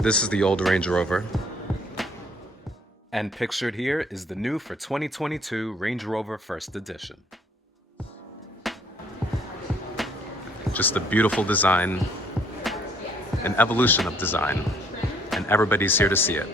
This is the old Range Rover. And pictured here is the new for 2022 Range Rover First Edition. Just a beautiful design, an evolution of design, and everybody's here to see it.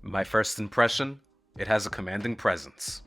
My first impression, it has a commanding presence.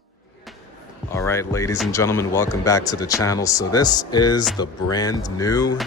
All right, ladies and gentlemen, welcome back to the channel. So this is the brand new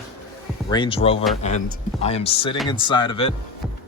Range Rover, and I am sitting inside of it.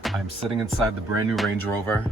I'm sitting inside the brand new Range Rover.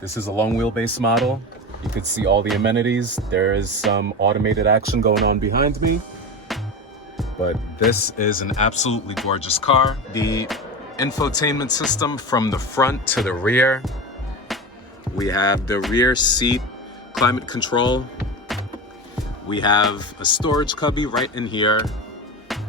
This is a long wheelbase model. You could see all the amenities. There is some automated action going on behind me, but this is an absolutely gorgeous car. The infotainment system from the front to the rear. We have the rear seat climate control. We have a storage cubby right in here.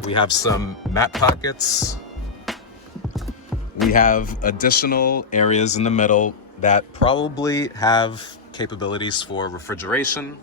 We have some mat pockets. We have additional areas in the middle that probably have capabilities for refrigeration,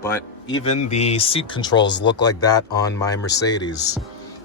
but even the seat controls look like that on my Mercedes.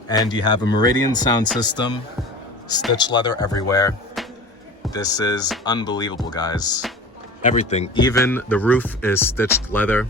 And you have a Meridian sound system, stitched leather everywhere. This is unbelievable, guys. Everything, even the roof is stitched leather.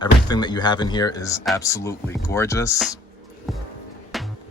Everything that you have in here is absolutely gorgeous.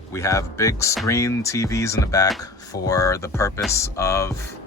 We have big screen TVs in the back for the purpose of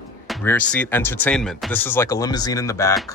rear seat entertainment. This is like a limousine in the back.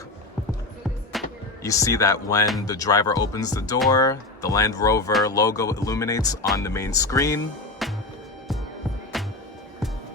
You see that when the driver opens the door, the Land Rover logo illuminates on the main screen.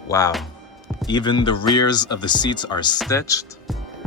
Wow. Even the rears of the seats are stitched.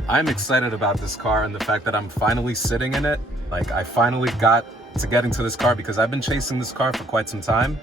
I'm excited about this car and the fact that I'm finally sitting in it. Like, I finally got to getting to this car because I've been chasing this car for quite some time.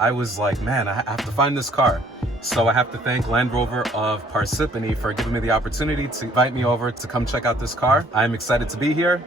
I was like, man, I have to find this car. So I have to thank Land Rover of Parsippany for giving me the opportunity to invite me over to come check out this car. I'm excited to be here.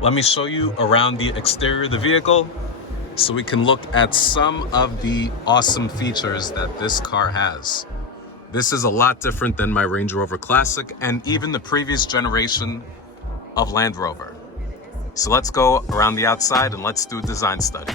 Let me show you around the exterior of the vehicle so we can look at some of the awesome features that this car has. This is a lot different than my Range Rover Classic and even the previous generation of Land Rover. So let's go around the outside and let's do a design study.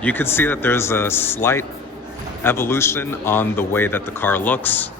You can see that there's a slight evolution on the way that the car looks.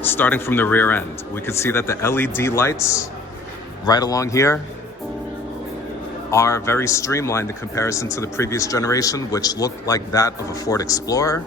Starting from the rear end, we can see that the LED lights right along here are very streamlined in comparison to the previous generation, which looked like that of a Ford Explorer.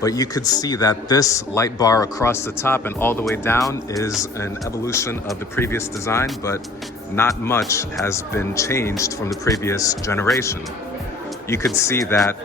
But you could see that this light bar across the top and all the way down is an evolution of the previous design, but not much has been changed from the previous generation. You could see that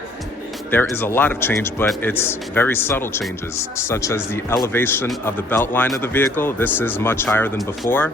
there is a lot of change, but it's very subtle changes, such as the elevation of the belt line of the vehicle. This is much higher than before.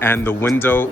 And the window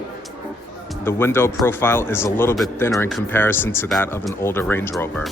profile is a little bit thinner in comparison to that of an older Range Rover,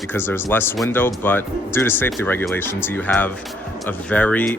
because there's less window, but due to safety regulations, you have a very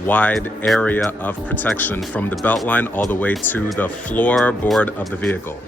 wide area of protection from the belt line all the way to the floorboard of the vehicle.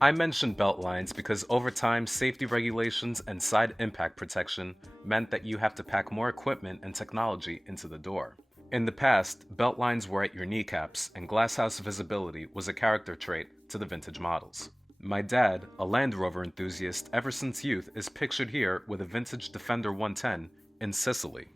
I mentioned belt lines because over time, safety regulations and side impact protection meant that you have to pack more equipment and technology into the door. In the past, belt lines were at your kneecaps, and glasshouse visibility was a character trait to the vintage models. My dad, a Land Rover enthusiast ever since youth, is pictured here with a vintage Defender 110 in Sicily.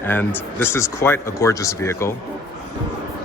And this is quite a gorgeous vehicle,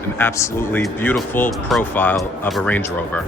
an absolutely beautiful profile of a Range Rover.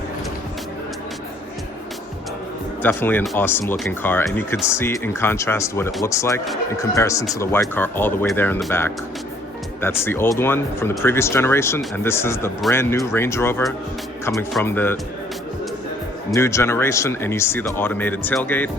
Definitely an awesome looking car, and you could see in contrast what it looks like in comparison to the white car all the way there in the back. That's the old one from the previous generation, and this is the brand new Range Rover coming from the new generation, and you see the automated tailgate.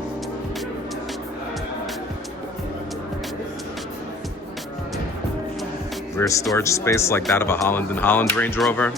Rear storage space like that of a Holland & Holland Range Rover.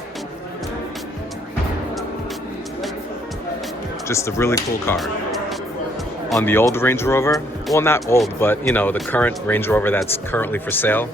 Just a really cool car. On the old Range Rover, well, not old, but you know, the current Range Rover that's currently for sale,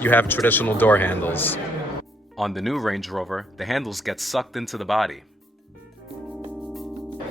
you have traditional door handles. On the new Range Rover, the handles get sucked into the body.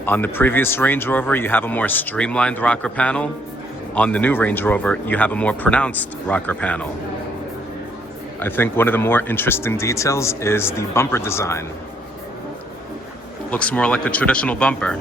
On the previous Range Rover, you have a more streamlined rocker panel. On the new Range Rover, you have a more pronounced rocker panel. I think one of the more interesting details is the bumper design. Looks more like a traditional bumper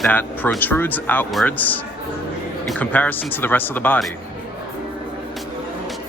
that protrudes outwards in comparison to the rest of the body.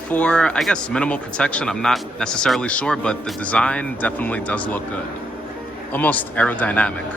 For, I guess, minimal protection, I'm not necessarily sure, but the design definitely does look good. Almost aerodynamic.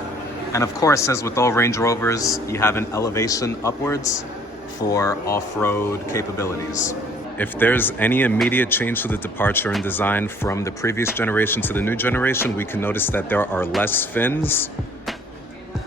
And of course, as with all Range Rovers, you have an elevation upwards for off-road capabilities. If there's any immediate change to the departure in design from the previous generation to the new generation, we can notice that there are less fins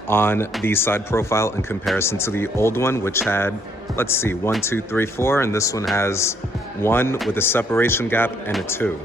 on the side profile in comparison to the old one, which had, let's see, 1, 2, 3, 4, and this one has 1 with a separation gap and a 2.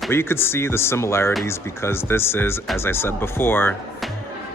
But you could see the similarities because this is, as I said before,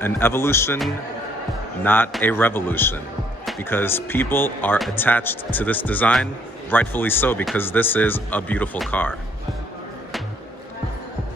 an evolution, not a revolution, because people are attached to this design, rightfully so, because this is a beautiful car.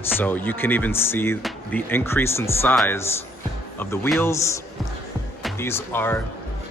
So you can even see the increase in size of the wheels. These are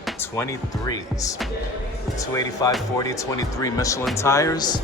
23s, 285/40 23 Michelin tires,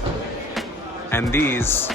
and these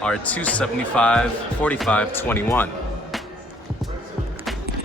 are 275/45 21.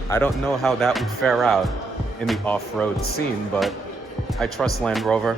I don't know how that would fare out in the off-road scene, but I trust Land Rover.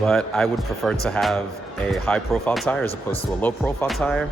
But I would prefer to have a high-profile tire as opposed to a low-profile tire,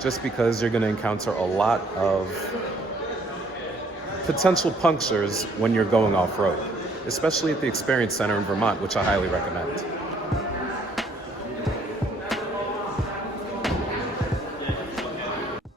just because you're going to encounter a lot of potential punctures when you're going off-road, especially at the Experience Center in Vermont, which I highly recommend.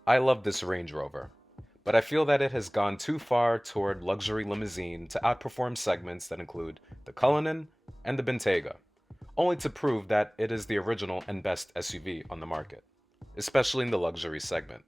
I love this Range Rover, but I feel that it has gone too far toward luxury limousine to outperform segments that include the Cullinan and the Bentayga, only to prove that it is the original and best SUV on the market, especially in the luxury segment.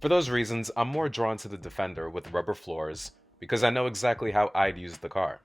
For those reasons, I'm more drawn to the Defender with rubber floors because I know exactly how I'd use the car.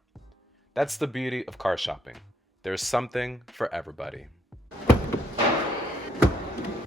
That's the beauty of car shopping. There's something for everybody.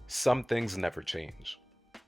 Some things never change.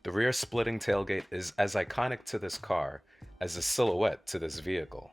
The rear splitting tailgate is as iconic to this car as the silhouette to this vehicle.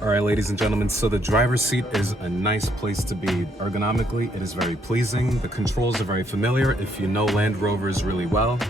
All right, ladies and gentlemen, so the driver's seat is a nice place to be. Ergonomically, it is very pleasing. The controls are very familiar if you know Land Rovers really well.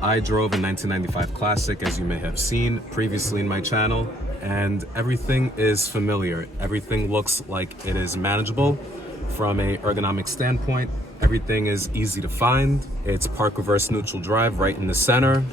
I drove a 1995 Classic, as you may have seen previously in my channel, and everything is familiar. Everything looks like it is manageable from an ergonomic standpoint. Everything is easy to find. It's park reverse neutral drive right in the center.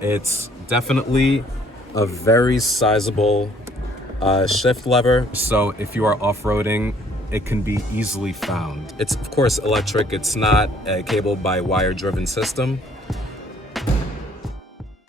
It's definitely a very sizable shift lever, so if you are off-roading, it can be easily found. It's of course electric. It's not a cable-by-wire driven system.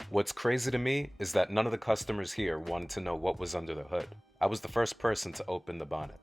What's crazy to me is that none of the customers here wanted to know what was under the hood. I was the first person to open the bonnet.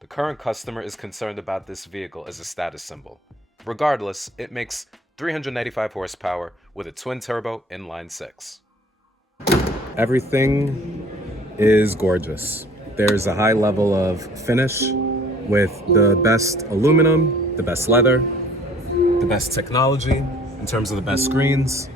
The current customer is concerned about this vehicle as a status symbol. Regardless, it makes 395 horsepower with a twin-turbo inline-six. Everything is gorgeous. There's a high level of finish with the best aluminum, the best leather, the best technology in terms of the best screens.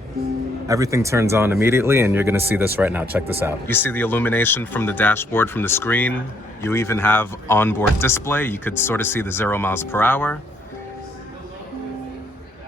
Everything turns on immediately, and you're gonna see this right now. Check this out. You see the illumination from the dashboard, from the screen. You even have onboard display. You could sort of see the 0 miles per hour.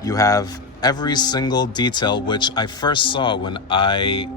You have every single detail, which I first saw when I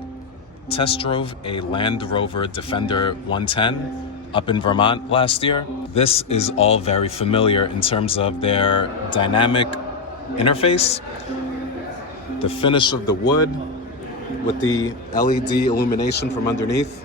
test drove a Land Rover Defender 110 up in Vermont last year. This is all very familiar in terms of their dynamic interface. The finish of the wood with the LED illumination from underneath,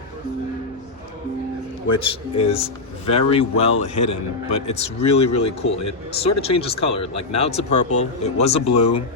which is very well hidden, but it's really, really cool. It sort of changes color. Like now it's a purple, it was a blue.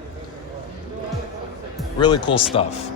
Really cool stuff.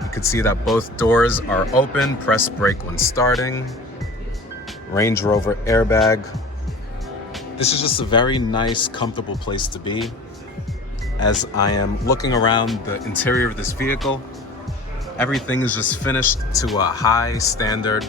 You can see that both doors are open, press brake when starting. Range Rover airbag. This is just a very nice, comfortable place to be. As I am looking around the interior of this vehicle, everything is just finished to a high standard.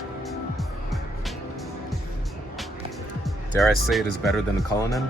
Dare I say it is better than the Cullinan?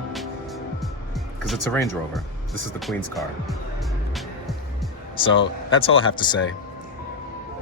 Because it's a Range Rover. This is the Queen's car. So that's all I have to say.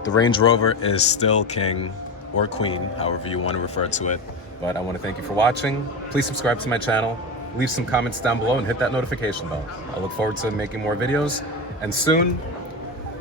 The Range Rover is still king, or queen, however you want to refer to it. But I want to thank you for watching. Please subscribe to my channel, leave some comments down below, and hit that notification bell. I look forward to making more videos, and soon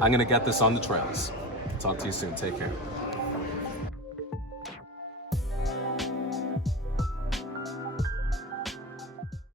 I'm gonna get this on the trails. Talk to you soon. Take care.